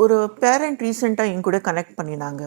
ஒரு பேரண்ட் ரீசெண்டாக என் கூட கனெக்ட் பண்ணினாங்க.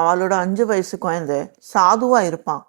அவளோட 5 வயசு குழந்தை சாதுவாக இருப்பான்.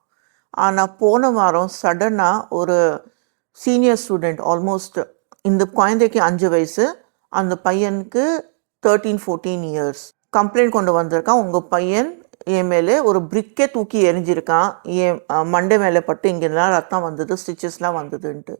ஆனால் போன வாரம் சடனாக ஒரு சீனியர் ஸ்டூடெண்ட் ஆல்மோஸ்ட் இந்த குழந்தைக்கு 5 வயசு, அந்த பையனுக்கு 13-14 இயர்ஸ் கம்ப்ளைண்ட் கொண்டு வந்திருக்கான். உங்கள் பையன் என் மேலே ஒரு பிரிக்கே தூக்கி எரிஞ்சிருக்கான், என் மண்டை மேலே பட்டு இங்கெல்லாம் ரத்தம் வந்தது, ஸ்டிச்சஸ்லாம் வந்ததுன்ட்டு.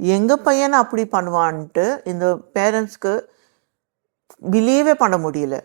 எங்கள் பையனை அப்படி பண்ணுவான்ட்டு இந்த பேரண்ட்ஸ்க்கு பிலீவே பண்ண முடியல.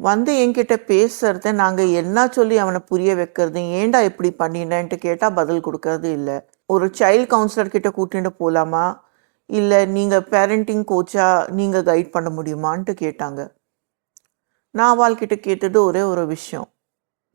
வந்து என்கிட்ட பேசுறத நாங்கள் என்ன சொல்லி அவனை புரிய வைக்கிறது, ஏன்டா இப்படி பண்ணினேன்ட்டு கேட்டால் பதில் கொடுக்கறது இல்லை. ஒரு சைல்ட் கவுன்சிலர் கிட்ட கூட்டிட்டு போகலாமா, இல்லை நீங்கள் பேரண்டிங் கோச்சா நீங்கள் கைட் பண்ண முடியுமான்ட்டு கேட்டாங்க. நான் அவள்கிட்ட கேட்டது ஒரே ஒரு விஷயம்,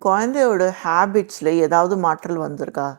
குழந்தையோட ஹேபிட்ஸில் ஏதாவது மாற்றல் வந்திருக்கா?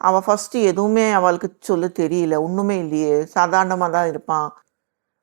அவள் ஃபஸ்ட்டு எதுவுமே அவளுக்கு சொல்ல தெரியல, ஒன்றுமே இல்லையே, சாதாரணமாக தான் இருப்பான்.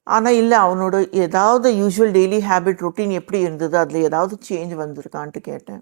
ஆனால் இல்லை, அவனோட ஏதாவது யூஸ்வல் டெய்லி ஹேபிட் ரொட்டீன் எப்படி இருந்தது, அதில் ஏதாவது சேஞ்ச் வந்திருக்கான்ட்டு கேட்டேன்.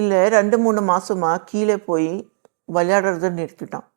இல்லை, 2-3 மாதமாக கீழே போய் விளையாடுறத நிறுத்திட்டான்.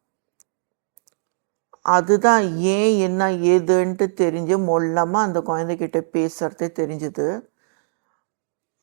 அதுதான் ஏன் என்ன ஏதுன்ட்டு தெரிஞ்சு மொல்லமாக அந்த குழந்தைகிட்ட பேசுகிறதே தெரிஞ்சுது.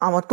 அவன்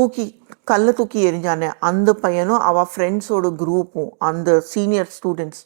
கல்லை தூக்கி எரிஞ்சானே அந்த பையனும் அவள் ஃப்ரெண்ட்ஸோட குரூப்பும் அந்த சீனியர் ஸ்டூடெண்ட்ஸ்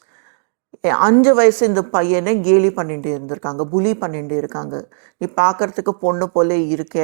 5 வயசு இந்த பையனை கேலி பண்ணிட்டு இருந்திருக்காங்க, புலி பண்ணிட்டு இருக்காங்க. நீ பார்க்கறதுக்கு பொண்ணு போல இருக்க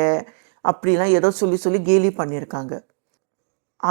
அப்படிலாம் ஏதோ சொல்லி சொல்லி கேலி பண்ணியிருக்காங்க.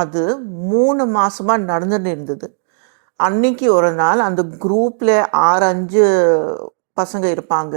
அது 3 மாசமாக நடந்துட்டு இருந்தது. அன்னைக்கு ஒரு நாள் அந்த குரூப்பில் 6-5 பசங்க இருப்பாங்க.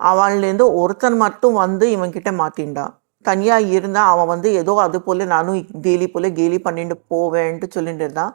அவன்லேருந்து ஒருத்தன் மட்டும் வந்து இவன்கிட்ட மாற்றிண்டான். தனியாக இருந்தால் அவன் வந்து ஏதோ அது போல் நானும் கேலி பண்ணிட்டு போவேன்ட்டு சொல்லிட்டு இருந்தான்.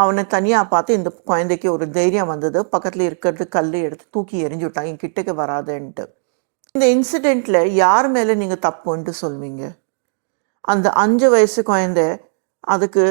அவனை தனியாக பார்த்து இந்த குழந்தைக்கு ஒரு தைரியம் வந்தது. பக்கத்தில் இருக்கிறது கல் எடுத்து தூக்கி எறிஞ்சுட்டான், என் கிட்டக்கு வராதுன்ட்டு. இந்த இன்சிடெண்ட்டில் யார் மேலே நீங்கள் தப்புன்ட்டு சொல்வீங்க? அந்த 5 வயசு குழந்தை அதுக்கு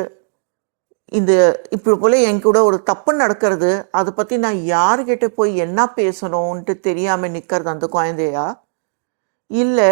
இந்த இப்படி போல் என் கூட ஒரு தப்பு நடக்கிறது, அதை பற்றி நான் யார்கிட்ட போய் என்ன பேசணும்ன்ட்டு தெரியாமல் நிற்கிறது அந்த குழந்தையா? இல்லை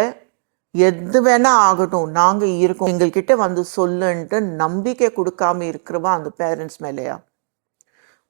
எது வேணா ஆகட்டும், நாங்கள் இருக்கோம், எங்கள்கிட்ட வந்து சொல்லுன்ட்டு நம்பிக்கை கொடுக்காம இருக்கிறவா அந்த பேரண்ட்ஸ் மேலேயா?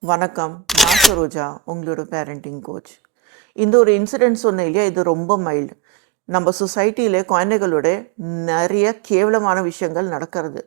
வணக்கம், நான் சரோஜா, உங்களோட பேரண்டிங் கோச். இந்த ஒரு இன்சிடென்ட் சொன்னேன் இல்லையா, இது ரொம்ப மைல்டு. நம்ம சொசைட்டியில் குழந்தைகளோட நிறைய கேவலமான விஷயங்கள் நடக்கிறது.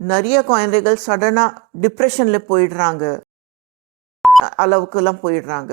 நிறைய குழந்தைகள் சடனாக டிப்ரெஷனில் போயிடுறாங்க, அளவுக்குலாம் போயிடுறாங்க.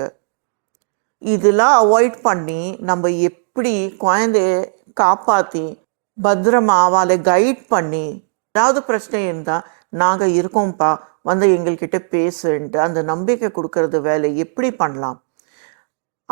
இதெல்லாம் அவாய்ட் பண்ணி நம்ம எப்படி குழந்தைய காப்பாற்றி பத்திரமா அவளை கைட் பண்ணி, ஏதாவது பிரச்சனை இருந்தால் நாங்கள் இருக்கோம்ப்பா, வந்து எங்கள்கிட்ட பேசுன்ட்டு அந்த நம்பிக்கை கொடுக்கறது வேலை எப்படி பண்ணலாம்,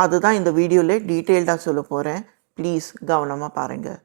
அதுதான் இந்த வீடியோவில் டீட்டெயில்டாக சொல்ல போகிறேன். ப்ளீஸ் கவனமாக பாருங்கள்.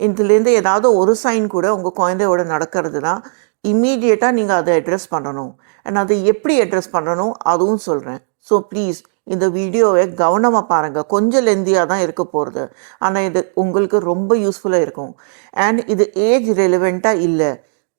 இதுலேருந்து ஏதாவது ஒரு சைன் கூட உங்கள் குழந்தையோட நடக்கிறதுனா இம்மீடியட்டாக நீங்கள் அதை அட்ரெஸ் பண்ணணும். அண்ட் அதை எப்படி அட்ரெஸ் பண்ணணும் அதுவும் சொல்கிறேன். ஸோ ப்ளீஸ் இந்த வீடியோவை கவனமாக பாருங்கள். கொஞ்சம் லெந்தியாக தான் இருக்க போகிறது, ஆனால் இது உங்களுக்கு ரொம்ப யூஸ்ஃபுல்லாக இருக்கும். அண்ட் இது ஏஜ் ரெலிவெண்ட்டாக இல்லை,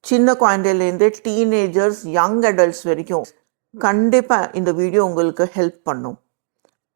சின்ன குழந்தையிலேருந்து டீனேஜர்ஸ், யங் அடல்ட்ஸ் வரைக்கும் கண்டிப்பாக இந்த வீடியோ உங்களுக்கு ஹெல்ப் பண்ணும்.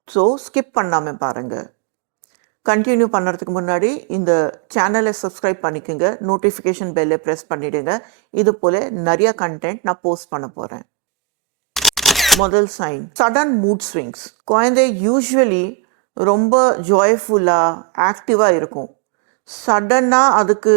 ஸோ ஸ்கிப் பண்ணாமல் பாருங்கள். கண்டினியூ பண்ணுறதுக்கு முன்னாடி இந்த சேனலை சப்ஸ்கிரைப் பண்ணிக்கோங்க, நோட்டிஃபிகேஷன் பெல்லை ப்ரெஸ் பண்ணிவிடுங்க. இது போல் நிறைய கண்டென்ட் நான் போஸ்ட் பண்ண போகிறேன். முதல் சைன், சடன் மூட் ஸ்விங்ஸ். குழந்தை யூஸ்வலி ரொம்ப ஜாய்ஃபுல்லாக ஆக்டிவாக இருக்கும். சடனாக அதுக்கு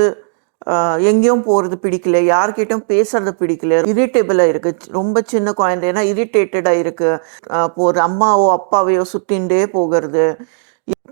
எங்கேயும் போகிறது பிடிக்கல, யார்கிட்டையும் பேசுறது பிடிக்கல, இரிட்டேபிளாக இருக்குது. ரொம்ப சின்ன குழந்தைன்னா இரிட்டேட்டடாக இருக்குது. இப்போ ஒரு அம்மாவோ அப்பாவையோ சுற்றிகிட்டே போகிறது.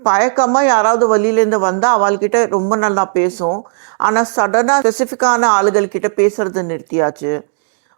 பழக்கமாக யாராவது வழியிலேருந்து வந்தால் அவள்கிட்ட ரொம்ப நல்லா பேசும், ஆனால் சடனாக ஸ்பெசிஃபிக்கான ஆளுகள்கிட்ட பேசுறது நிறுத்தியாச்சு.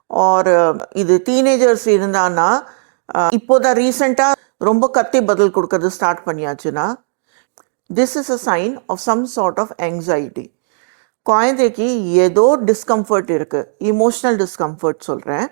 ஒரு இது டீனேஜர்ஸ் இருந்தான்னா இப்போதான் ரீசெண்டாக ரொம்ப கத்தி பதில் கொடுக்கறது ஸ்டார்ட் பண்ணியாச்சுன்னா, this is a sign of some sort of anxiety. குழந்தைக்கு ஏதோ டிஸ்கம்ஃபர்ட் இருக்குது, இமோஷ்னல் டிஸ்கம்ஃபர்ட் சொல்கிறேன்.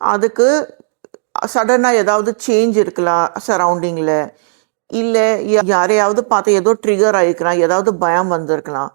அதுக்கு சடனாக ஏதாவது சேஞ்ச் இருக்கலாம் சரௌண்டிங்கில், இல்லை யாரையாவது பார்த்து ஏதோ ட்ரிகர் ஆகிக்கலாம், ஏதாவது பயம் வந்திருக்கலாம்.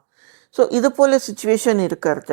ஸோ இது போல் சுச்சுவேஷன் இருக்கிறத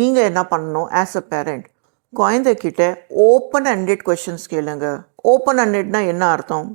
நீங்கள் என்ன பண்ணணும்? ஆஸ் அ பேரண்ட் குழந்தைக்கிட்ட ஓப்பன் ஹண்டட் கொஷின்ஸ் கேளுங்க. ஓப்பன் ஹண்டட்னா என்ன அர்த்தம்?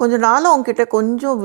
கொஞ்ச நாளாக உங்ககிட்ட கொஞ்சம்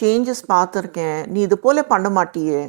சேஞ்சஸ் பார்த்துருக்கேன், நீ இது போல் பண்ண மாட்டியே,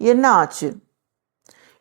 என்ன ஆச்சு?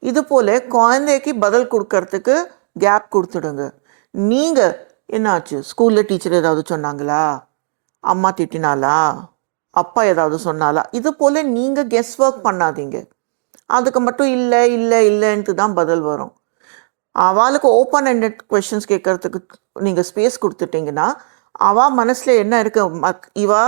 இது போல் குழந்தைக்கு பதில் கொடுக்கறதுக்கு கேப் கொடுத்துடுங்க. நீங்கள் என்ன ஆச்சு, ஸ்கூலில் டீச்சர் ஏதாவது சொன்னாங்களா, அம்மா திட்டினாலா, அப்பா ஏதாவது சொன்னாலா, இது போல் நீங்கள் கெஸ் ஒர்க் பண்ணாதீங்க. அதுக்கு மட்டும் இல்லை இல்லை இல்லைன்ட்டு தான் பதில் வரும். அவளுக்கு ஓப்பன் ஹெண்டட் கொஷின்ஸ் கேட்கறதுக்கு நீங்கள் ஸ்பேஸ் கொடுத்துட்டீங்கன்னா, அவள் மனசில் என்ன இருக்கு, இவா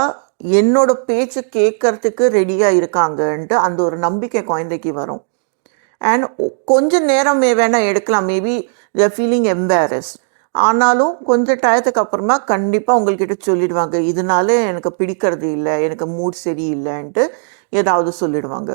என்னோட பேச்சு கேட்கறதுக்கு ரெடியாக இருக்காங்கன்ட்டு அந்த ஒரு நம்பிக்கை குழந்தைக்கு வரும். அண்ட் கொஞ்சம் நேரம் வேணால் எடுக்கலாம், மேபி தே ஃபீலிங் எம்பாரஸ். ஆனாலும் கொஞ்சம் டயத்துக்கு அப்புறமா கண்டிப்பாக உங்கள்கிட்ட சொல்லிடுவாங்க, இதனால எனக்கு பிடிக்கிறது இல்லை, எனக்கு மூட் சரியில்லைன்ட்டு ஏதாவது சொல்லிடுவாங்க.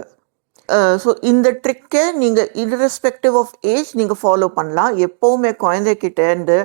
ஸோ இந்த ட்ரிக்கை நீங்கள் இர்ரெஸ்பெக்டிவ் ஆஃப் ஏஜ் நீங்கள் ஃபாலோ பண்ணலாம். எப்போவுமே குழந்தைகிட்டேருந்து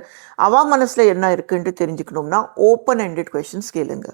அவள் மனசில் என்ன இருக்குன்ட்டு தெரிஞ்சுக்கணும்னா ஓப்பன் ஹெண்டட் கொஷின்ஸ் கேளுங்க.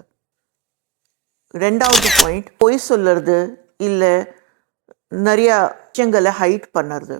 2வது பாயிண்ட், பொய் சொல்லுறது இல்லை நிறையா விஷயங்களை ஹைட் பண்ணுறது.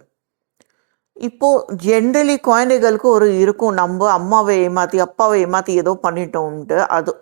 இப்போது ஜென்ரலி குழந்தைகளுக்கு ஒரு இருக்கும், நம்ம அம்மாவை ஏமாற்றி அப்பாவை ஏமாற்றி ஏதோ பண்ணிட்டோம்ட்டு.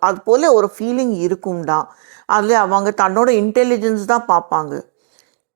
அது போல் ஒரு ஃபீலிங் இருக்கும் தான். அதில் அவங்க தன்னோட இன்டெலிஜென்ஸ் தான் பார்ப்பாங்க.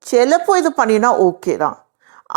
சிலப்போ இது பண்ணினா ஓகே தான்.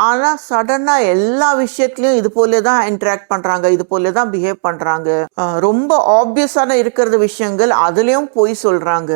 ஆனால் சடனாக எல்லா விஷயத்துலையும் இது போல தான் இன்ட்ராக்ட் பண்ணுறாங்க, இது போல தான் பிஹேவ் பண்ணுறாங்க. ரொம்ப ஆப்வியஸான இருக்கிறது விஷயங்கள் அதுலேயும் போய் சொல்கிறாங்க.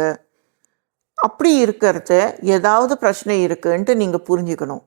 அப்படி இருக்கிறத ஏதாவது பிரச்சனை இருக்குன்ட்டு நீங்கள் புரிஞ்சுக்கணும்.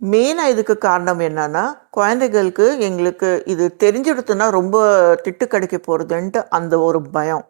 மெயினாக இதுக்கு காரணம் என்னன்னா, குழந்தைகளுக்கு எங்களுக்கு இது தெரிஞ்சிடுத்துன்னா ரொம்ப திட்டு கிடைக்க போகிறதுன்ட்டு அந்த ஒரு பயம்.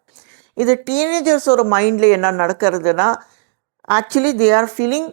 இது டீனேஜர்ஸோட மைண்டில் என்ன நடக்கிறதுனா, actually they are feeling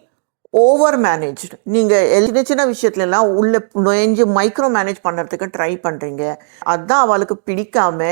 over managed. நீங்கள் சின்ன சின்ன விஷயத்துலலாம் உள்ள நுழைஞ்சு மைக்ரோ மேனேஜ் பண்ணுறதுக்கு ட்ரை பண்ணுறீங்க. அதுதான் அவளுக்கு பிடிக்காம,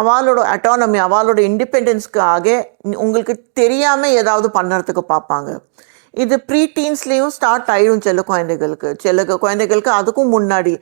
அவளோட அட்டானமி அவளோட இண்டிபெண்டன்ஸ்க்காக உங்களுக்கு தெரியாமல் ஏதாவது பண்ணுறதுக்கு பார்ப்பாங்க. இது ப்ரீ டீன்ஸ்லேயும் ஸ்டார்ட் ஆயிடும் சில குழந்தைகளுக்கு. அதுக்கும் முன்னாடி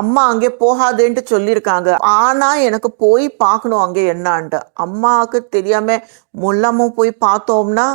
அம்மா அங்கே போகாதுன்ட்டு சொல்லியிருக்காங்க, ஆனால் எனக்கு போய் பார்க்கணும் அங்கே என்னான்ட்டு. அம்மாவுக்கு தெரியாமல் முல்லாமல் போய் பார்த்தோம்னா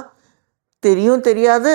தெரியாது,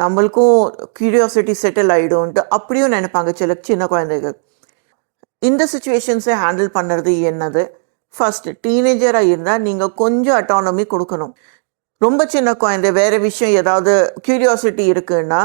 நம்மளுக்கும் கியூரியாசிட்டி செட்டில் ஆகிடும்ன்ட்டு அப்படியும் நினைப்பாங்க சின்ன குழந்தைகள். இந்த சுச்சுவேஷன்ஸை ஹேண்டில் பண்ணுறது என்னது, ஃபஸ்ட்டு டீனேஜராக இருந்தால் நீங்கள் கொஞ்சம் அட்டானமி கொடுக்கணும். ரொம்ப சின்ன குழந்தை வேறு விஷயம் ஏதாவது கியூரியாசிட்டி இருக்குன்னா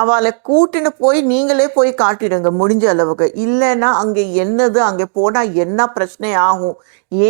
அவளை கூட்டின்னு போய் நீங்களே போய் காட்டிடுங்க முடிஞ்ச அளவுக்கு. இல்லைன்னா அங்கே என்னது, அங்கே போனால் என்ன பிரச்சனை ஆகும்,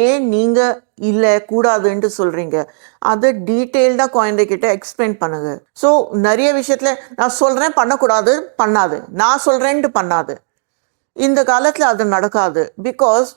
ஏன் நீங்கள் இல்லை கூடாதுன்ட்டு சொல்கிறீங்க, அதை டீட்டெயில்டாக குழந்தைகிட்ட எக்ஸ்பிளைன் பண்ணுங்க. ஸோ நிறைய விஷயத்தில் நான் சொல்கிறேன் பண்ணக்கூடாது பண்ணாது, நான் சொல்கிறேன்ட்டு பண்ணாது. இந்த காலத்தில் அது நடக்காது. பிகாஸ்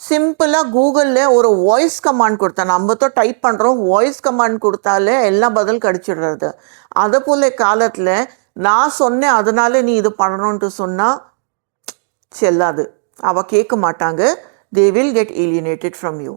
சிம்பிளாக கூகுளில் ஒரு வாய்ஸ் கமாண்ட் கொடுத்தா, நம்ம தான் டைப் பண்ணுறோம், வாய்ஸ் கமாண்ட் கொடுத்தாலே எல்லாம் பதில் கிடச்சிடுறது. அதை போல் காலத்தில் நான் சொன்னேன் அதனால நீ இது பண்ணணுன்ட்டு சொன்னால் செல்லாது, அவள் கேட்க மாட்டாங்க. They will get alienated from you.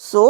So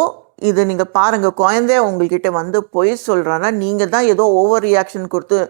இது நீங்கள் பாருங்கள், குழந்தைய உங்கள்கிட்ட வந்து பொய் சொல்கிறான்னா நீங்கள் தான் ஏதோ ஓவர் ரியாக்ஷன் கொடுத்து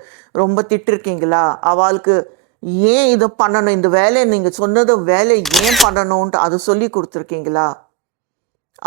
ரொம்ப திட்டிருக்கீங்களா, அவளுக்கு ஏன் இதை பண்ணணும், இந்த வேலையை நீங்கள் சொன்னது வேலை ஏன் பண்ணணுன்ட்டு அதை சொல்லி கொடுத்துருக்கீங்களா,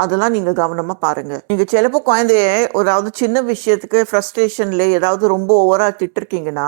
அதெல்லாம் நீங்கள் கவனமாக பாருங்கள். நீங்கள் சிலப்போ குழந்தைய ஏதாவது சின்ன விஷயத்துக்கு ஃப்ரஸ்ட்ரேஷனில் ஏதாவது ரொம்ப ஓவராக திட்டிருக்கீங்கன்னா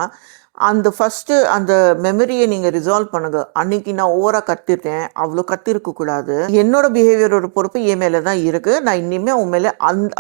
அந்த ஃபஸ்ட்டு அந்த மெமரியை நீங்கள் ரிசால்வ் பண்ணுங்கள். அன்னைக்கு நான் ஓவராக கத்திருக்கேன், அவ்வளோ கத்திருக்கக்கூடாது, என்னோட பிஹேவியரோட பொறுப்பு என் மேலே தான் இருக்குது, நான் இனிமேல் உன் மேலே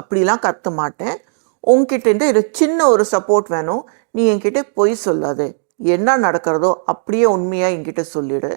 அப்படிலாம் கத்த மாட்டேன், உங்ககிட்டேருந்து இது சின்ன ஒரு சப்போர்ட் வேணும், நீ என்கிட்ட பொய் சொல்லாது, என்ன நடக்கிறதோ அப்படியே உண்மையாக என்கிட்ட சொல்லிவிடு,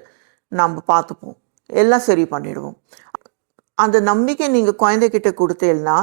நம்ம பார்த்துப்போம், எல்லாம் சரி பண்ணிடுவோம். அந்த நம்பிக்கை நீங்கள் குழந்தைகிட்ட கொடுத்தேன்னா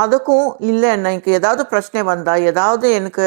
அதுக்கும் இல்லை எனக்கு ஏதாவது பிரச்சனை வந்தால், ஏதாவது எனக்கு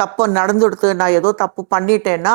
தப்பு நடந்துடுத்து, நான் ஏதோ தப்பு பண்ணிட்டேன்னா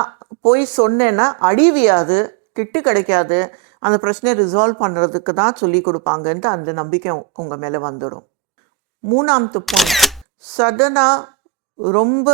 போய் சொன்னேன்னா அடிவியாது, திட்டு கிடைக்காது, அந்த பிரச்சனையை ரிசால்வ் பண்ணுறதுக்கு தான் சொல்லி கொடுப்பாங்கன்ட்டு அந்த நம்பிக்கை உங்கள் மேலே வந்துடும். 3வது பாயிண்ட், சடனாக ரொம்ப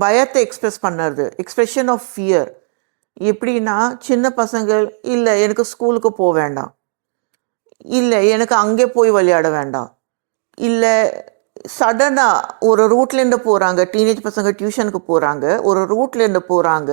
பயத்தை எக்ஸ்பிரஸ் பண்ணுறது, எக்ஸ்பிரஷன் ஆஃப் ஃபியர். எப்படின்னா சின்ன பசங்கள் இல்லை எனக்கு ஸ்கூலுக்கு போக வேண்டாம், இல்லை எனக்கு அங்கே போய் விளையாட வேண்டாம், இல்லை சடனாக ஒரு ரூட்லேருந்து போகிறாங்க, டீனேஜ் பசங்க டியூஷனுக்கு போகிறாங்க, ஒரு ரூட்லேருந்து போகிறாங்க,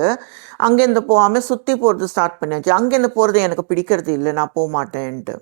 அங்கேருந்து போகாமல் சுற்றி போகிறது ஸ்டார்ட் பண்ணியாச்சு, அங்கேருந்து போகிறது எனக்கு பிடிக்கிறது இல்லை, நான் போக மாட்டேன்ட்டு.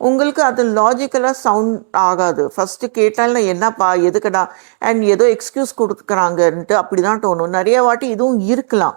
உங்களுக்கு அது லாஜிக்கலாக சவுண்ட் ஆகாது. ஃபஸ்ட்டு கேட்டாலும் என்னப்பா எதுக்கடா அண்ட் ஏதோ எக்ஸ்கியூஸ் கொடுக்குறாங்கன்ட்டு அப்படி தான் தோணும். நிறைய வாட்டி இதுவும் இருக்கலாம்.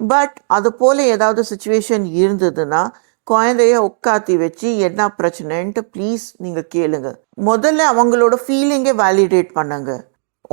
பட் அது போல் ஏதாவது சுச்சுவேஷன் இருந்ததுன்னா குழந்தைய உட்காத்தி வச்சு என்ன பிரச்சனைன்ட்டு ப்ளீஸ் நீங்கள் கேளுங்க. முதல்ல அவங்களோட ஃபீலிங்கை வேலிடேட் பண்ணுங்க.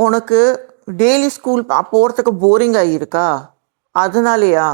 உனக்கு டெய்லி ஸ்கூல் போகிறதுக்கு போரிங்காக இருக்கா, அதனாலயா,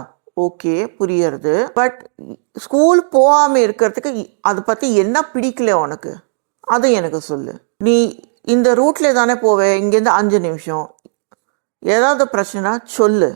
ஓகே புரியறது, பட் ஸ்கூல் போகாமல் இருக்கிறதுக்கு அதை பற்றி என்ன பிடிக்கல உனக்கு, அதை எனக்கு சொல்லு. நீ இந்த ரூட்ல தானே போவே, இங்கேருந்து 5 நிமிஷம், ஏதாவது பிரச்சனை சொல்லு,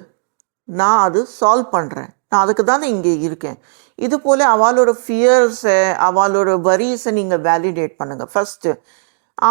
நான் அது சால்வ் பண்ணுறேன், நான் அதுக்கு தானே இங்கே இருக்கேன். இது போல் அவளோட ஃபியர்ஸை, அவளோட வரிஸை நீங்கள் வேலிடேட் பண்ணுங்கள் ஃபஸ்ட்டு.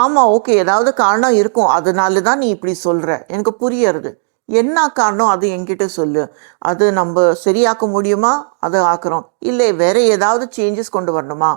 ஆமாம், ஓகே, ஏதாவது காரணம் இருக்கும், அதனால தான் நீ இப்படி சொல்கிற, எனக்கு புரியறது. என்ன காரணம் அது என்கிட்ட சொல்லு, அது நம்ம சரியாக்க முடியுமா, அதை ஆக்குறோம், இல்லை வேற ஏதாவது சேஞ்சஸ் கொண்டு வரணுமா,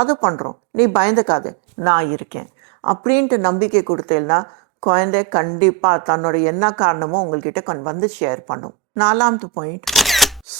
அது பண்ணுறோம், நீ பயந்துக்காது, நான் இருக்கேன் அப்படின்ட்டு நம்பிக்கை கொடுத்தேன்னா குழந்தை கண்டிப்பாக தன்னோட என்ன காரணமோ உங்கள்கிட்ட வந்து ஷேர் பண்ணும். 4வது பாயிண்ட்,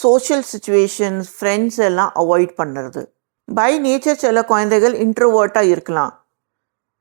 சோஷியல் சுச்சுவேஷன்ஸ், ஃப்ரெண்ட்ஸ் எல்லாம் அவாய்ட் பண்ணுறது. பை நேச்சர் சில குழந்தைகள் இன்ட்ரோவர்ட்டாக இருக்கலாம்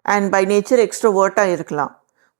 அண்ட் பை நேச்சர் எக்ஸ்ட்ரோவர்ட்டாக இருக்கலாம்.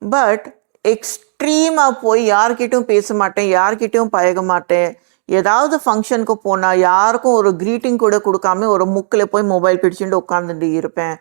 பட் எக்ஸ்ட்ரீமாக போய் யார்கிட்டையும் பேச மாட்டேன், யார்கிட்டையும் பழக மாட்டேன், ஏதாவது ஃபங்க்ஷனுக்கு போனால் யாருக்கும் ஒரு க்ரீட்டிங் கூட கொடுக்காம ஒரு முக்கில் போய் மொபைல் பிடிச்சிட்டு உட்காந்துட்டு இருப்பேன்,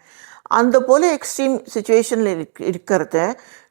அந்த போல் எக்ஸ்ட்ரீம் சுச்சுவேஷனில் இருக்கிறத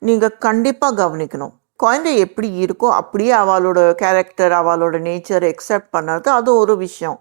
நீங்கள் கண்டிப்பாக கவனிக்கணும். குழந்தை எப்படி இருக்கோ அப்படியே அவளோட கேரக்டர், அவளோட நேச்சர் எக்ஸெப்ட் பண்ணுறது அது ஒரு விஷயம்.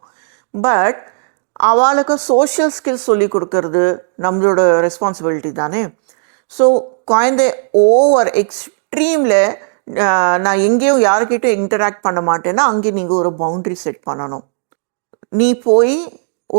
பட் அவளுக்கு சோஷியல் ஸ்கில்ஸ் சொல்லி கொடுக்கறது நம்மளோட ரெஸ்பான்சிபிலிட்டி தானே. ஸோ குழந்தை ஓவர் எக்ஸ்ட்ரீமில் நான் எங்கேயும் யாருக்கிட்டையும் இன்டராக்ட் பண்ண மாட்டேன்னா அங்கே நீங்கள் ஒரு பவுண்ட்ரி செட் பண்ணணும். நீ போய்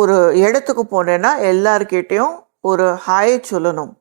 ஒரு இடத்துக்கு போனேன்னா எல்லார்கிட்டையும் ஒரு ஹாய் சொல்லணும்.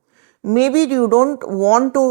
Maybe you don't want to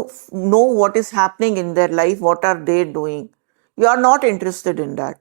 know what is happening in their life, what are they doing, you are not interested in that,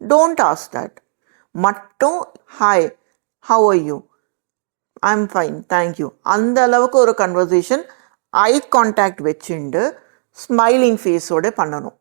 don't ask that. மட்டும் hi, how are you, I am fine, thank you, அந்த அளவுக்கு ஒரு conversation eye contact வச்சுண்டு smiling ஃபேஸோடு பண்ணணும்.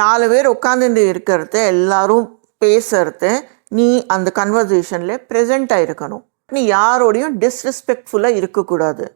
4 பேர் உட்காந்துட்டு இருக்கிறத எல்லாரும் பேசுறது நீ அந்த கன்வர்சேஷனில் ப்ரெசண்ட்டாக இருக்கணும். நீ யாரோடையும் டிஸ்ரெஸ்பெக்ட்ஃபுல்லாக இருக்கக்கூடாது.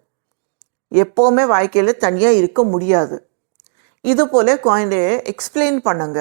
எப்போவுமே வாழ்க்கையில் தனியாக இருக்க முடியாது. இது போல் குழந்தைய எக்ஸ்பிளைன் பண்ணுங்க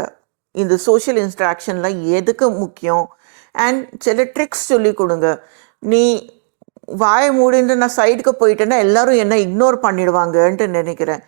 இந்த சோஷியல் இன்ட்ராக்ஷன்லாம் எதுக்கு முக்கியம் அண்ட் சில ட்ரிக்ஸ் சொல்லி கொடுங்க. நீ வாயை மூடிட்டு நான் சைடுக்கு போயிட்டேன்னா எல்லாரும் என்ன இக்னோர் பண்ணிடுவாங்கன்ட்டு நினைக்கிறேன்.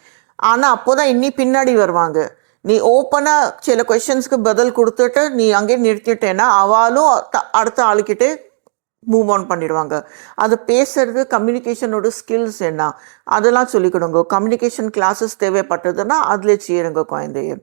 ஆனால் அப்போ தான் இன்னி பின்னாடி வருவாங்க. நீ ஓப்பனாக சில கொஷின்ஸ்க்கு பதில் கொடுத்துட்டு நீ அங்கே நிறுத்திட்டேன்னா அவளும் அடுத்த ஆளுக்கிட்டே மூவ் ஆன் பண்ணிடுவாங்க. அது பேசுறது கம்யூனிகேஷனோட ஸ்கில்ஸ் என்ன அதெல்லாம் சொல்லிக் கொடுங்க. கம்யூனிகேஷன் கிளாஸஸ் தேவைப்பட்டதுன்னா அதில் சேருங்க குழந்தைய.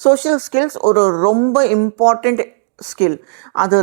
சோஷியல் ஸ்கில்ஸ் ஒரு ரொம்ப இம்பார்ட்டண்ட் ஸ்கில், அது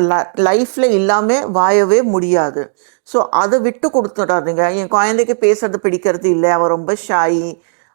லைஃப்பில் இல்லாமல் வாழவே முடியாது. ஸோ அதை விட்டு கொடுத்துடாதீங்க. என் குழந்தைக்கு பேசுறது பிடிக்கிறது இல்லை, அவள் ரொம்ப ஷாய்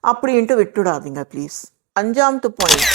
அப்படின்ட்டு விட்டுடாதீங்க ப்ளீஸ். 5வது பாயிண்ட்,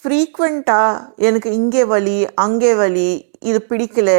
ஃப்ரீக்வெண்ட்டாக எனக்கு இங்கே வலி அங்கே வலி, இது பிடிக்கல,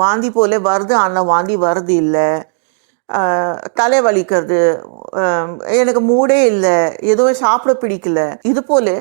வாந்தி போல வருது ஆனால் வாந்தி வருது இல்லை, தலை வலிக்கிறது, எனக்கு மூடே இல்லை, எதுவும் சாப்பிட பிடிக்கல, இது போல்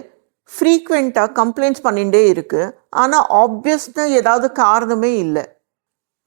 ஃப்ரீக்வெண்ட்டாக கம்ப்ளைண்ட்ஸ் பண்ணிகிட்டே இருக்குது. ஆனால் ஆப்வியஸ்னு ஏதாவது காரணமே இல்லை.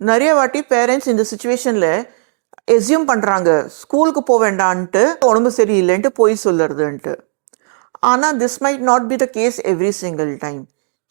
நிறைய வாட்டி பேரண்ட்ஸ் இந்த சுச்சுவேஷனில் எஸ்யூம் பண்ணுறாங்க ஸ்கூலுக்கு போக வேண்டான்ட்டு, உடம்பு சரியில்லைன்ட்டு போய் சொல்லுறதுன்ட்டு. ஆனால் this might not be the case every single time.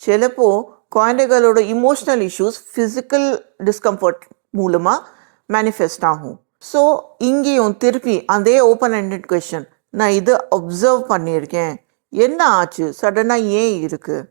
சிலப்போ குழந்தைகளோட இமோஷ்னல் இஷ்யூஸ் ஃபிசிக்கல் டிஸ்கம்ஃபர்ட் மூலமாக மேனிஃபெஸ்ட் ஆகும். ஸோ இங்கேயும் திருப்பி அதே ஓப்பன் ஹெண்டட் கொஷன், நான் இது அப்சர்வ் பண்ணியிருக்கேன், என்ன ஆச்சு, சடனாக ஏன் இருக்குது,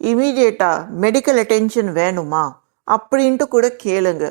இமீடியட்டாக மெடிக்கல் அட்டென்ஷன் வேணுமா அப்படின்ட்டு கூட கேளுங்க.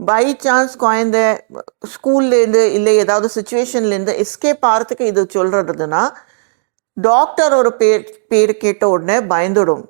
பை சான்ஸ் குழந்தை ஸ்கூல்லேருந்து இல்லை ஏதாவது சுச்சுவேஷன்லேருந்து எஸ்கேப் ஆகிறதுக்கு இது சொல்கிறதுனா டாக்டர் ஒரு பேர் கேட்ட உடனே பயந்துடும்,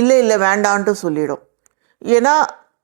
இல்லை இல்லை வேண்டான்ட்டு சொல்லிடும். ஏன்னா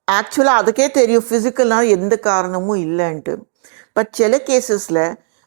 ஆக்சுவலாக அதுக்கே தெரியும் ஃபிசிக்கல்னால் எந்த காரணமும் இல்லைன்ட்டு. பட் சில கேசஸில்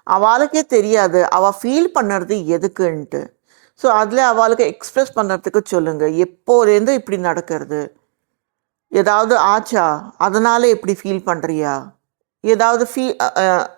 அவளுக்கே தெரியாது அவள் ஃபீல் பண்ணுறது எதுக்குன்ட்டு. ஸோ அதில் அவளுக்கு எக்ஸ்ப்ரெஸ் பண்ணுறதுக்கு சொல்லுங்கள், எப்போலேருந்து இப்படி நடக்கிறது, ஏதாவது ஆச்சா, அதனால் எப்படி ஃபீல் பண்ணுறியா, ஏதாவது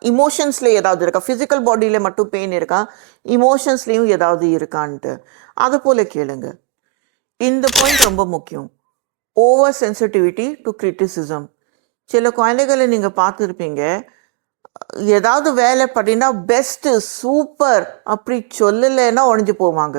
இமோஷன்ஸில் ஏதாவது இருக்கா, ஃபிசிக்கல் பாடியில் மட்டும் பெயின் இருக்கா, இமோஷன்ஸ்லேயும் ஏதாவது இருக்கான்ட்டு அது போல் கேளுங்க. இந்த பாயிண்ட் ரொம்ப முக்கியம், ஓவர் சென்சிட்டிவிட்டி டு கிரிட்டிசிசம். சில குழந்தைகளை நீங்கள் பார்த்துருப்பீங்க, ஏதாவது வேலை பண்ணினா பெஸ்ட்டு சூப்பர் அப்படி சொல்லலைன்னா உடஞ்சி போவாங்க.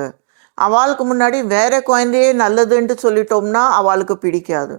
அவளுக்கு முன்னாடி வேற குழந்தையே நல்லதுன்ட்டு சொல்லிட்டோம்னா அவளுக்கு பிடிக்காது.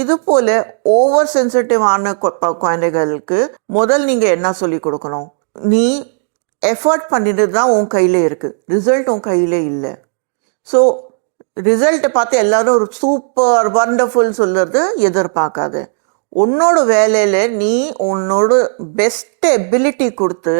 இது போல் ஓவர் சென்சிட்டிவான குழந்தைகளுக்கு முதல் நீங்கள் என்ன சொல்லி கொடுக்கணும், நீ எஃபர்ட் பண்ணிட்டு தான் உன் கையில் இருக்குது, ரிசல்ட் உன் கையில் இல்லை. ஸோ ரிசல்ட்டை பார்த்து எல்லாரும் ஒரு சூப்பர் வண்டர்ஃபுல் சொல்லுறது எதிர்பார்க்காது. உன்னோட வேலையில் நீ உன்னோட பெஸ்ட் எபிலிட்டி கொடுத்து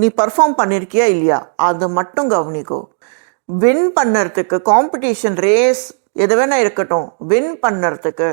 நீ பர்ஃபார்ம் பண்ணியிருக்கியா இல்லையா அதை மட்டும் கவனிக்கோ. வின் பண்ணுறதுக்கு காம்படிஷன் ரேஸ் எது வேணால் இருக்கட்டும், வின் பண்ணுறதுக்கு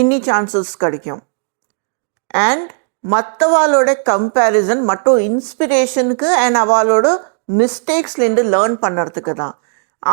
இன்னி சான்சஸ் கிடைக்கும். அண்ட் மற்றவாளோட கம்பேரிசன் மட்டும் இன்ஸ்பிரேஷனுக்கு அண்ட் அவளோட மிஸ்டேக்ஸ்லேருந்து லேர்ன் பண்ணுறதுக்கு தான்.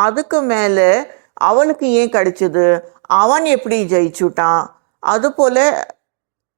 அதுக்கு மேலே அவனுக்கு ஏன் கிடைச்சிது, அவன் எப்படி ஜெயிச்சுட்டான், அது போல்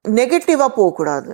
நெகட்டிவாக போகக்கூடாது.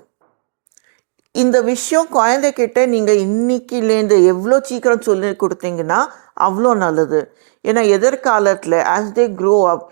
இந்த விஷயம் குழந்தைகிட்ட நீங்கள் இன்னைக்குலேருந்து எவ்வளோ சீக்கிரம் சொல்லி கொடுத்தீங்கன்னா அவ்வளோ நல்லது. ஏன்னா எதிர்காலத்தில் ஆஸ் தே க்ரோ அப்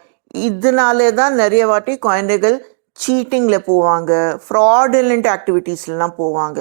இதனாலே தான் நிறைய வாட்டி குழந்தைகள் சீட்டிங்கில் போவாங்க, ஃப்ராடுலண்ட் ஆக்டிவிட்டீஸ்லாம் போவாங்க.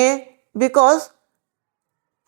ஏன்? பிகாஸ்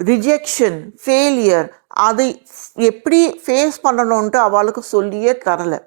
ரிஜெக்ஷன், ஃபெயிலியர் அதை எப்படி ஃபேஸ் பண்ணணுன்ட்டு அவளுக்கு சொல்லியே தரலை.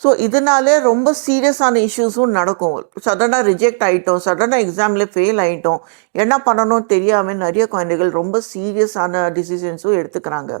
ஸோ இதனாலே ரொம்ப சீரியஸான இஷ்யூஸும் நடக்கும். சடனாக ரிஜெக்ட் ஆகிட்டோம், சடனாக எக்ஸாமில் ஃபெயில் ஆகிட்டோம், என்ன பண்ணணும்னு தெரியாமல் நிறைய குழந்தைகள் ரொம்ப சீரியஸான டிசிஷன்ஸும் எடுத்துக்கிறாங்க.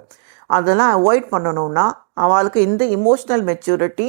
அதெல்லாம் அவாய்ட் பண்ணணும்னா அவளுக்கு இந்த இமோஷ்னல் மெச்சூரிட்டி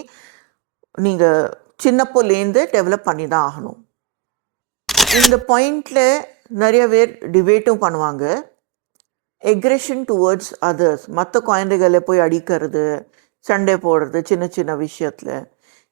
நீங்கள் சின்னப்போலேருந்து டெவலப் பண்ணி தான் ஆகணும். இந்த பாயிண்டில் நிறைய பேர் டிபேட்டும் பண்ணுவாங்க. எக்ரெஷன் டுவர்ட்ஸ் அதர்ஸ், மற்ற குழந்தைகளை போய் அடிக்கிறது, சண்டை போடுறது சின்ன சின்ன விஷயத்தில்.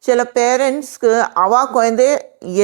சில பேரண்ட்ஸ்க்கு குழந்தை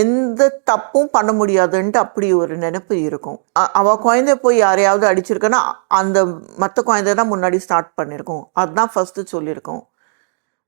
எந்த தப்பும் பண்ண முடியாதுன்ட்டு அப்படி ஒரு நினைப்பு இருக்கும். குழந்தை போய் யாரையாவது அடிச்சிருக்கேன்னா அந்த மற்ற குழந்தை தான் முன்னாடி ஸ்டார்ட் பண்ணியிருக்கோம், அதுதான் ஃபஸ்ட்டு சொல்லியிருக்கோம்.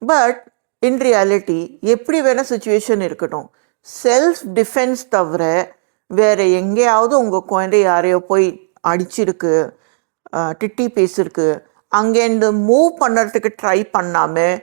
பட் இன் ரியாலிட்டி எப்படி வேணால் சுச்சுவேஷன் இருக்கட்டும், செல்ஃப் டிஃபென்ஸ் தவிர வேறு எங்கேயாவது உங்கள் குழந்தை யாரையோ போய் அடிச்சிருக்கு, திட்டி பேசியிருக்கு, அங்கேருந்து மூவ் பண்ணுறதுக்கு ட்ரை பண்ணாமல்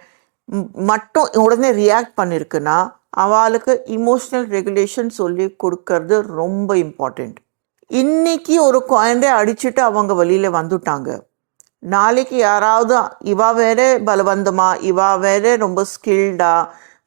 மட்டும் உடனே ரியாக்ட் பண்ணியிருக்குன்னா அவளுக்கு இமோஷ்னல் ரெகுலேஷன் சொல்லி கொடுக்கறது ரொம்ப இம்பார்ட்டண்ட். இன்னைக்கு ஒரு குழந்தை அடிச்சுட்டு அவங்க வழியில் வந்துட்டாங்க, நாளைக்கு யாராவது இவா வேற பலவந்தமா, இவா வேற ரொம்ப ஸ்கில்டா,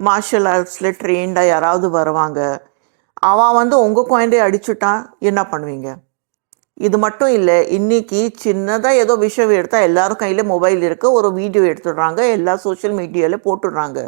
மார்ஷல் ஆர்ட்ஸில் ட்ரெயின்டாக யாராவது வருவாங்க, அவன் உங்கள் குழந்தைய அடிச்சுட்டான், என்ன பண்ணுவீங்க? இது மட்டும் இல்லை, இன்னைக்கு சின்னதாக ஏதோ விஷயம் எடுத்தால் எல்லாரும் கையில் மொபைல் இருக்குது, ஒரு வீடியோ எடுத்துடுறாங்க, எல்லா சோஷியல் மீடியாவில் போட்டுடுறாங்க.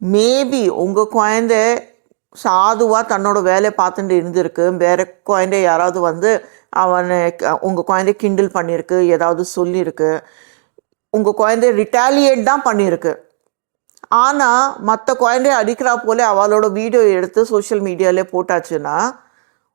மேபி உங்கள் குழந்தை சாதுவாக தன்னோட வேலையை பார்த்துட்டு இருந்திருக்கு, வேறு குழந்தை யாராவது அவனை உங்கள் குழந்தை கிண்டில் பண்ணியிருக்கு, ஏதாவது சொல்லியிருக்கு, உங்கள் குழந்தை ரிட்டாலியேட் தான் பண்ணியிருக்கு. ஆனால் மற்ற குழந்தைய அடிக்கிறா போல அவளோட வீடியோ எடுத்து சோஷியல் மீடியாவில் போட்டாச்சுன்னா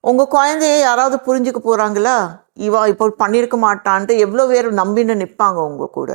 உங்கள் குழந்தைய யாராவது புரிஞ்சுக்க போகிறாங்களா? இவா இப்போ பண்ணியிருக்க மாட்டான்ட்டு எவ்வளோ பேர் நம்பின்னு நிற்பாங்க உங்கள் கூட.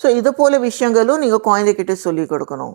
ஸோ இது போல் விஷயங்களும் நீங்கள் குழந்தைகிட்ட சொல்லி கொடுக்கணும்.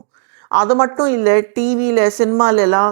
அது மட்டும் இல்லை, டிவியில் சினிமாலெல்லாம்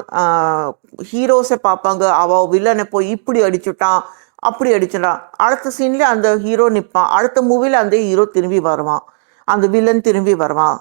ஹீரோஸை பார்ப்பாங்க, அவள் வில்லனை போய் இப்படி அடிச்சுட்டான் அப்படி அடிச்சுட்டான், அடுத்த சீனில் அந்த ஹீரோ நிற்பான், அடுத்த மூவியில் அந்த ஹீரோ திரும்பி வருவான், அந்த வில்லன் திரும்பி வருவான்.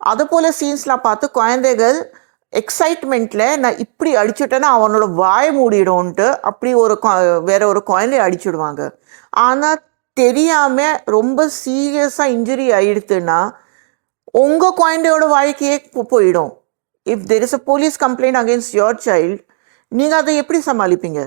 அது போல் சீன்ஸ்லாம் பார்த்து குழந்தைகள் எக்ஸைட்மெண்ட்டில் நான் இப்படி அடிச்சுட்டேன்னா அவனோட வாய் மூடிடும்ன்ட்டு அப்படி வேற ஒரு குழந்தைய அடிச்சுடுவாங்க. ஆனால் தெரியாமல் ரொம்ப சீரியஸாக இன்ஜுரி ஆயிடுத்துன்னா உங்கள் குழந்தையோட வாழ்க்கையே போயிடும். If there is a police complaint against your child, நீங்கள் அதை எப்படி சமாளிப்பீங்க?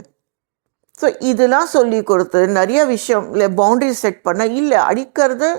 ஸோ இதெல்லாம் சொல்லி கொடுத்து நிறைய விஷயம் இல்லை, பவுண்டரி செட் பண்ண இல்லை, அடிக்கிறது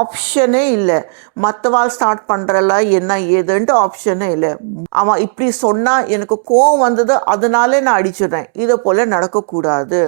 ஆப்ஷனே இல்லை, மற்றவாள் ஸ்டார்ட் பண்ணுறல என்ன ஏதுன்ட்டு ஆப்ஷனே இல்லை. அவன் இப்படி சொன்னால் எனக்கு கோவம் வந்தது அதனாலே நான் அடிச்சிடுறேன், இதை போல் நடக்கக்கூடாது.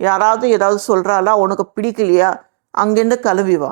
யாராவது ஏதாவது சொல்கிறாளா, உனக்கு பிடிக்கலையா, அங்கேருந்து கிளம்பி வா,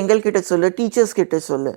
எங்கள்கிட்ட சொல்லு, டீச்சர்ஸ் கிட்ட சொல்லு,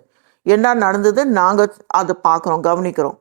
என்ன நடந்தது நாங்கள் அதை பார்க்குறோம் கவனிக்கிறோம்,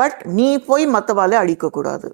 பட் நீ போய் மற்றவாளை அடிக்கக்கூடாது.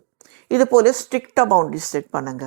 இது போல் ஸ்ட்ரிக்டாக பவுண்டரிஸ் செட் பண்ணுங்க.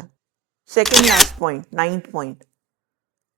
Second last point, 9th point,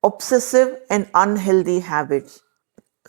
obsessive and unhealthy habits.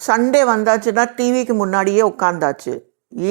Sunday வந்தாச்சுன்னா டிவிக்கு முன்னாடியே உட்காந்தாச்சு,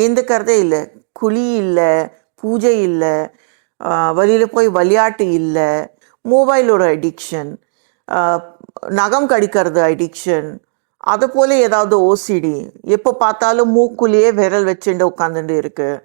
ஏந்துக்கிறதே இல்லை, குழி இல்லை, பூஜை இல்லை, வெளியில் போய் விளையாட்டு இல்லை, மொபைலோட அடிக்ஷன், நகம் கடிக்கிறது அடிக்ஷன், அது போல் ஏதாவது ஓசிடி, எப்போ பார்த்தாலும் மூக்குள்ளேயே விரல் வச்சுட்டு உட்காந்துட்டு இருக்குது,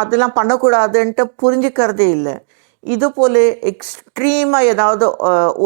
அதெல்லாம் பண்ணக்கூடாதுன்ட்டு புரிஞ்சுக்கிறதே இல்லை. இது போல் எக்ஸ்ட்ரீமாக ஏதாவது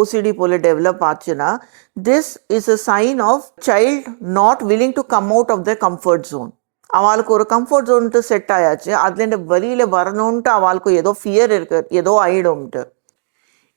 ஓசிடி போல் டெவலப் ஆச்சுன்னா this is a sign of child not willing to come out of the comfort zone. அவளுக்கு ஒரு கம்ஃபர்ட் ஜோன்ட்டு செட் ஆயாச்சு, அதுலேருந்து வெளியில் வரணுன்ட்டு அவளுக்கு ஏதோ ஃபியர் இருக்கு, ஏதோ ஆயிடும்ட்டு.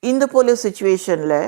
இந்த போல சுச்சுவேஷனில்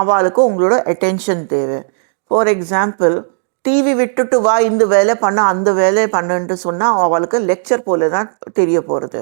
அவளுக்கு உங்களோட அட்டென்ஷன் தேவை. ஃபார் எக்ஸாம்பிள், டிவி விட்டுட்டு வா இந்த வேலை பண்ண அந்த வேலை பண்ணுன்ட்டு சொன்னால் அவளுக்கு லெக்சர் போல தான் தெரிய போகிறது.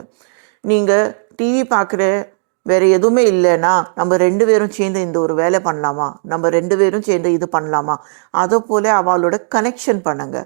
நீங்கள் டிவி பார்க்குற வேறு எதுவுமே இல்லைன்னா நம்ம 2 பேரும் சேர்ந்து இந்த ஒரு வேலை பண்ணலாமா, நம்ம 2 பேரும் சேர்ந்து இது பண்ணலாமா, அதை போல் அவளோட கனெக்ஷன் பண்ணுங்க.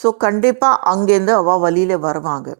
ஸோ கண்டிப்பாக அங்கேருந்து அவள் வழியில் வருவாங்க.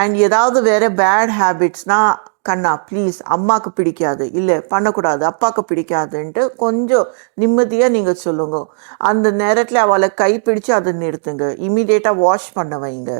அண்ட் ஏதாவது வேறு பேட் ஹேபிட்ஸ்னால் கண்ணா ப்ளீஸ் அம்மாவுக்கு பிடிக்காது, இல்லை பண்ணக்கூடாது, அப்பாவுக்கு பிடிக்காதுன்ட்டு கொஞ்சம் நிம்மதியாக நீங்கள் சொல்லுங்க. அந்த நேரத்தில் அவளை கைப்பிடிச்சு அதை நிறுத்துங்க. இமீடியட்டாக வாஷ் பண்ண வைங்க.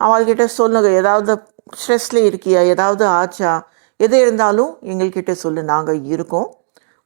அவள்கிட்ட சொல்லுங்க, ஏதாவது ஸ்ட்ரெஸ்ஸில் இருக்கியா, ஏதாவது ஆச்சா, எது இருந்தாலும் எங்கள்கிட்ட சொல்லு, நாங்கள் இருக்கோம்.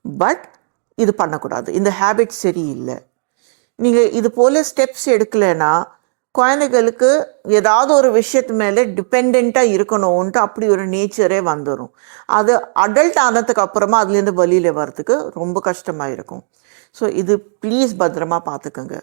பட் இது பண்ணக்கூடாது, இந்த ஹேபிட் சரியில்லை. நீங்கள் இது போல் ஸ்டெப்ஸ் எடுக்கலைன்னா குழந்தைகளுக்கு ஏதாவது ஒரு விஷயத்து மேலே டிபெண்ட்டாக இருக்கணும்ன்ட்டு அப்படி ஒரு நேச்சரே வந்துடும். அது அடல்ட் ஆனதுக்கு அப்புறமா அதுலேருந்து வெளியில் வர்றதுக்கு ரொம்ப கஷ்டமாக இருக்கும். ஸோ இது ப்ளீஸ் பத்திரமா பார்த்துக்கோங்க.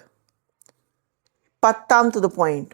10th பாயிண்ட்,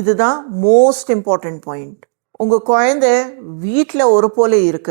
இதுதான் மோஸ்ட் இம்பார்ட்டண்ட் பாயிண்ட். உங்கள் குழந்தை வீட்டில் ஒரு போல இருக்க,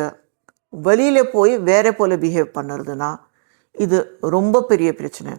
வெளியில் போய் வேற போல் பிஹேவ் பண்ணுறதுனா இது ரொம்ப பெரிய பிரச்சனை.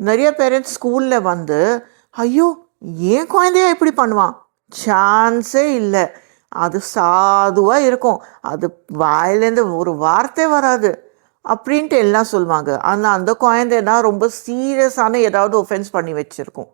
நிறைய பேரண்ட்ஸ் ஸ்கூலில் வந்து ஐயோ ஏன் குழந்தையா இப்படி பண்ணுவான், சான்ஸே இல்லை, அது சாதுவாக இருக்கும், அது வாயிலேருந்து ஒரு வார்த்தை வராது அப்படின்ட்டு எல்லாம் சொல்லுவாங்க. ஆனால் அந்த குழந்தைனா ரொம்ப சீரியஸான ஏதாவது ஒஃபென்ஸ் பண்ணி வச்சுருக்கோம்.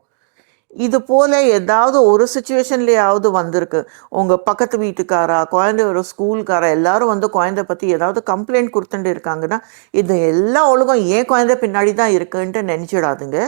இது போல் ஏதாவது ஒரு சுச்சுவேஷன்லேயாவது வந்திருக்கு. உங்கள் பக்கத்து வீட்டுக்காரா, குழந்தையோட ஸ்கூல்காரா எல்லாரும் வந்து குழந்தை பற்றி ஏதாவது கம்ப்ளைண்ட் கொடுத்துட்டு இருக்காங்கன்னா இது எல்லா ஒழுங்கும் ஏன் குழந்தை பின்னாடி தான் இருக்குன்ட்டு நினச்சிடாதுங்க.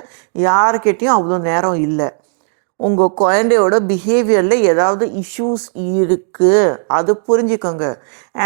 யாருக்கிட்டையும் அவ்வளோ நேரம் இல்லை. உங்கள் குழந்தையோட பிஹேவியரில் ஏதாவது இஷ்யூஸ் இருக்குது, அது புரிஞ்சுக்கோங்க.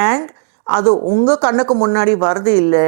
அண்ட் அது உங்கள் கண்ணுக்கு முன்னாடி வருது இல்லை,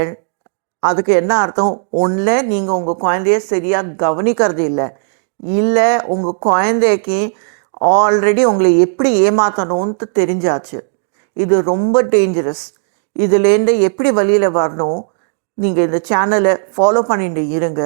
அதுக்கு என்ன அர்த்தம்? ஒன்றில் நீங்கள் உங்கள் குழந்தைய சரியாக கவனிக்கிறது இல்லை உங்கள் குழந்தைக்கு ஆல்ரெடி உங்களை எப்படி ஏமாற்றணும்னு தெரிஞ்சாச்சு. இது ரொம்ப டேஞ்சரஸ். இதுலேருந்து எப்படி வெளியில் வரணும், நீங்கள் இந்த சேனலை ஃபாலோ பண்ணிட்டு இருங்க.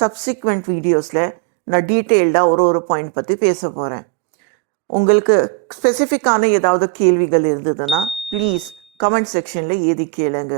சப்சிக்வெண்ட் வீடியோஸில் நான் டீட்டெயில்டாக ஒரு பாயிண்ட் பற்றி பேச போகிறேன். உங்களுக்கு ஸ்பெசிஃபிக்கான ஏதாவது கேள்விகள் இருந்ததுன்னா ப்ளீஸ் கமெண்ட் செக்ஷனில் ஏதி கேளுங்க.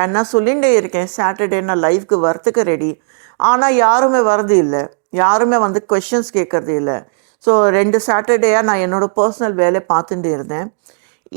அண்ட் நான் சொல்லிகிட்டே இருக்கேன், சாட்டர்டே நான் லைவ்க்கு வரத்துக்கு ரெடி. ஆனால் யாருமே வரது இல்லை, யாருமே வந்து கொஷின்ஸ் கேட்குறது இல்லை. ஸோ 2 சாட்டர்டேயாக நான் என்னோடய பர்சனல் வேலை பார்த்துட்டு இருந்தேன்.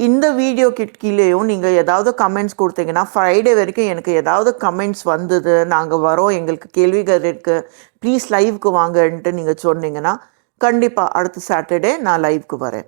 இந்த வீடியோ கீழேயும் நீங்கள் ஏதாவது கமெண்ட்ஸ் கொடுத்தீங்கன்னா, ஃப்ரைடே வரைக்கும் எனக்கு ஏதாவது கமெண்ட்ஸ் வந்தது, நாங்கள் வரோம், எங்களுக்கு கேள்விகள் இருக்குது, ப்ளீஸ் லைவுக்கு வாங்கன்ட்டு நீங்கள் சொன்னீங்கன்னா கண்டிப்பாக அடுத்த சாட்டர்டே நான் லைவுக்கு வரேன்.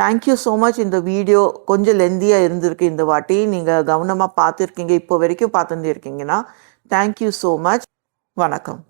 Thank you so much. இந்த வீடியோ கொஞ்சம் லெந்தியாக இருந்திருக்கு இந்த வாட்டி. நீங்கள் கவனமாக பார்த்துருக்கீங்க, இப்போ வரைக்கும் பார்த்துட்டு இருக்கீங்கன்னா தேங்க்யூ ஸோ மச். வணக்கம்.